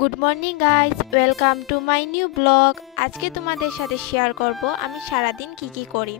Good morning guys, welcome to my new blog. আজকে তোমাদের সাথে শেয়ার করব আমি সারাদিন কি করি।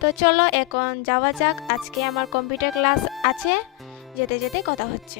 তো চলো এখন যাওয়া যাক। আজকে আমার কম্পিউটার ক্লাস আছে, যেতে যেতে কথা হচ্ছে।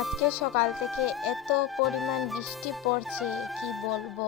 আজকে সকাল থেকে এত পরিমাণ বৃষ্টি পড়ছে, কি বলবো।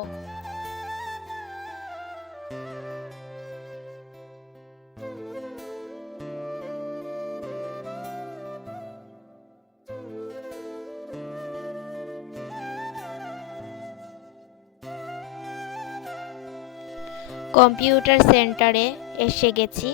কম্পিউটার সেন্টারে এসে গেছি,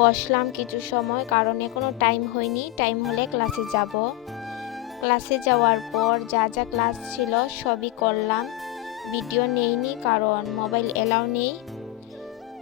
বসলাম কিছু সময়, কারণ এখনো টাইম হয়নি। টাইম হলে ক্লাসে যাব। ক্লাসে যাওয়ার পর যা যা ক্লাস ছিল সবই করলাম। ভিডিও নেইনি কারণ মোবাইল এলাও নেই।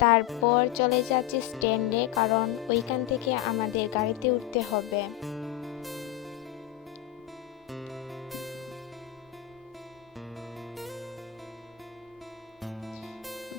তারপর চলে যাচ্ছি স্ট্যান্ডে, কারণ ওইখান থেকে আমাদের গাড়িতে উঠতে হবে।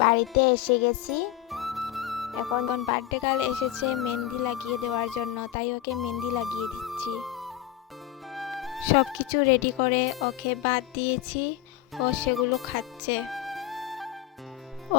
বাড়িতে এসে গেছি। এখন বার্থডে গার্ল এসেছে মেহেন্দি লাগিয়ে দেওয়ার জন্য, তাই ওকে মেহেন্দি লাগিয়ে দিচ্ছি। সব কিছু রেডি করে ওকে বাদ দিয়েছি, ও সেগুলো খাচ্ছে।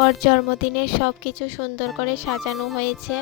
ওর জন্মদিনে সব কিছু সুন্দর করে সাজানো হয়েছে।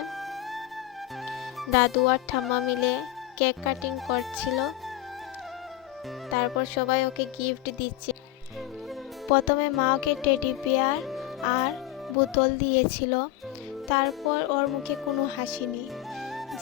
দাদু আর ঠাম্মা মিলে কেক কাটিং করছিল। তারপর সবাই ওকে গিফট দিচ্ছে। প্রথমে মা ওকে টেডি বিয়ার আর বোতল দিয়েছিল। তারপর ওর মুখে কোনো হাসি নেই।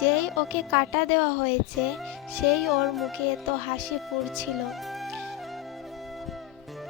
যেই ওকে কাটা দেওয়া হয়েছে সেই ওর মুখে এত হাসি ফুটছিল।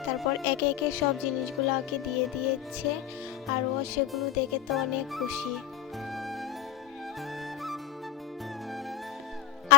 তারপর একে একে সব জিনিসগুলো ওকে দিয়ে দিয়েছে, আর ও সেগুলো দেখে তো অনেক খুশি।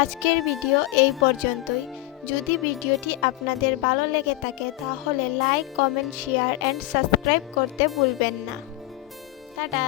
আজকের ভিডিও এই পর্যন্তই। যদি ভিডিওটি আপনাদের ভালো লেগে থাকে তাহলে like, comment, share and subscribe করতে ভুলবেন না। টাটা।